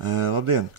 Labdien!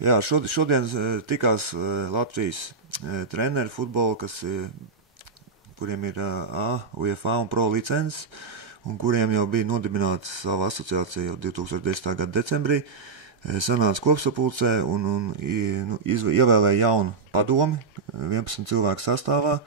Jā, šodien tikās Latvijas treneri futbola, kuriem ir UEFA un Pro licences, un kuriem jau bija nodibināta savu asociāciju jau 2010. gada decembrī. Sanāca kopsapulcē un ievēlēja jaunu padomi, 11 cilvēku sastāvā,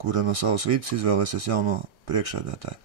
kura no savas vidas izvēlēsies jauno priekšsēdētāju.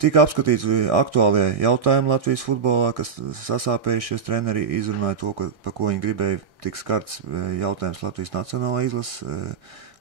Tika apskatīts aktuālie jautājumi Latvijas futbolā, kas sasāpējušies. Treneri izrunāja to, par ko viņi gribēja. Tiks skarts jautājums Latvijas nacionālā izlases.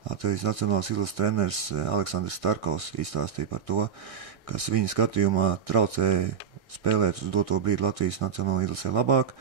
Latvijas nacionālās izlases treneris Aleksandrs Starkovs izstāstīja par to, kas viņa skatījumā traucēja spēlēt uz doto brīdi Latvijas nacionālajā izlasē labāk,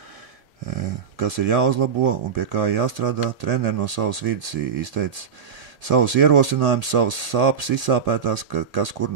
kas ir jāuzlabo un pie kā jāstrādā. Treneri no savas vidas izteica savus ierosinājumus, savas sāpes izsāpētās, kas kur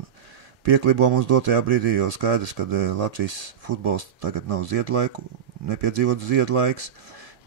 pieklibo mums dotajā brīdī, jo skaidrs, ka Latvijas futbols tagad nav ziedlaiku, nepiedzīvot ziedlaiks.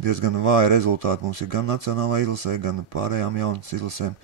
Diezgan vāja rezultāti mums ir gan nacionālā izlasē, gan pārējām jaunas izlasēm.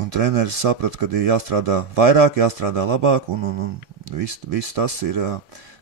Un treneris saprata, ka ir jāstrādā vairāk, jāstrādā labāk, un viss tas ir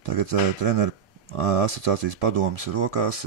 tagad treneru asociācijas padomas rokās,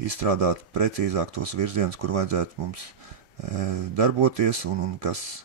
izstrādāt precīzāk tos virzienus, kur vajadzētu mums darboties un kas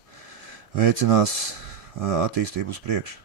veicinās attīstību uz priekšu.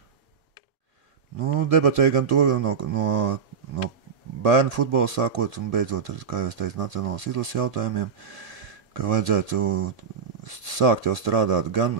Debatēja gan to no bērnu futbola sākot un beidzot ar, kā jau es teicu, nacionālas izlases jautājumiem, ka vajadzētu sākt jau strādāt gan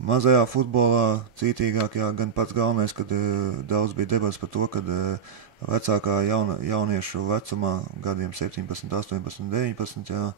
mazajā futbolā, cītīgākajā, gan pats galvenais, kad daudz bija debats par to, kad vecākā jauniešu vecumā, gadiem 17, 18, 19,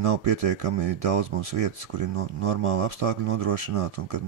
nav pietiekami daudz mums vietas, kur ir normāli apstākļi nodrošināti, un kad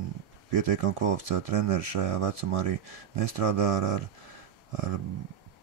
pietiekami kvalificēti treneri šajā vecumā arī nestrādā ar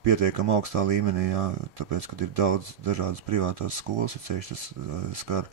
pietiekami augstā līmenī, tāpēc, kad ir daudz dažādas privātās skolas, ceļš tas skar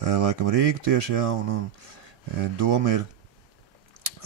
laikam Rīgu tieši, un doma ir,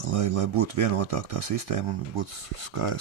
lai būtu vienotāk tā sistēma un būtu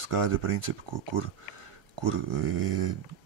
skaidri principi, kur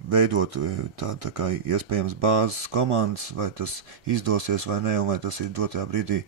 veidot tā kā iespējams bāzes komandas, vai tas izdosies vai ne, un vai tas ir dotajā brīdī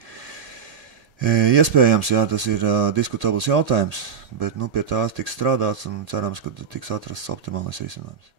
iespējams, tas ir diskutabls jautājums, bet pie tās tiks strādāts un cerams, ka tiks atrasts optimālais risinājums.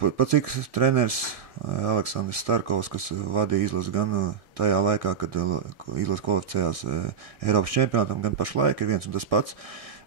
Pat cik treneris Aleksandrs Starkovs, kas vadīja izlasi gan tajā laikā, kad izlasi kvalificējās Eiropas čempionātam, gan pašlaik ir viens un tas pats,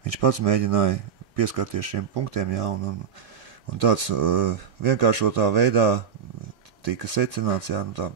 viņš pats mēģināja pieskarties šiem punktiem, un tāds vienkāršotā veidā tika secināts, tā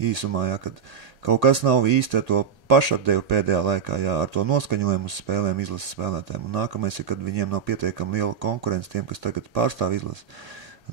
īsumā, kad kaut kas nav īsti ar to pašapdevu pēdējā laikā, ar to noskaņojumu uz spēlēm izlases spēlētājiem, un nākamais ir, kad viņiem nav pietiekami liela konkurence tiem, kas tagad pārstāv izlasi.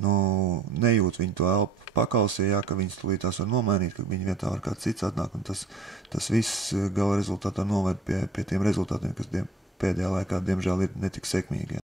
Nejūt viņi to elpu pakausī, ka viņas tulītās var nomainīt, ka viņi vietā var kāds cits atnāk, un tas viss gala rezultātā noved pie tiem rezultātiem, kas pēdējā laikā, diemžēl, ir netik sekmīgi.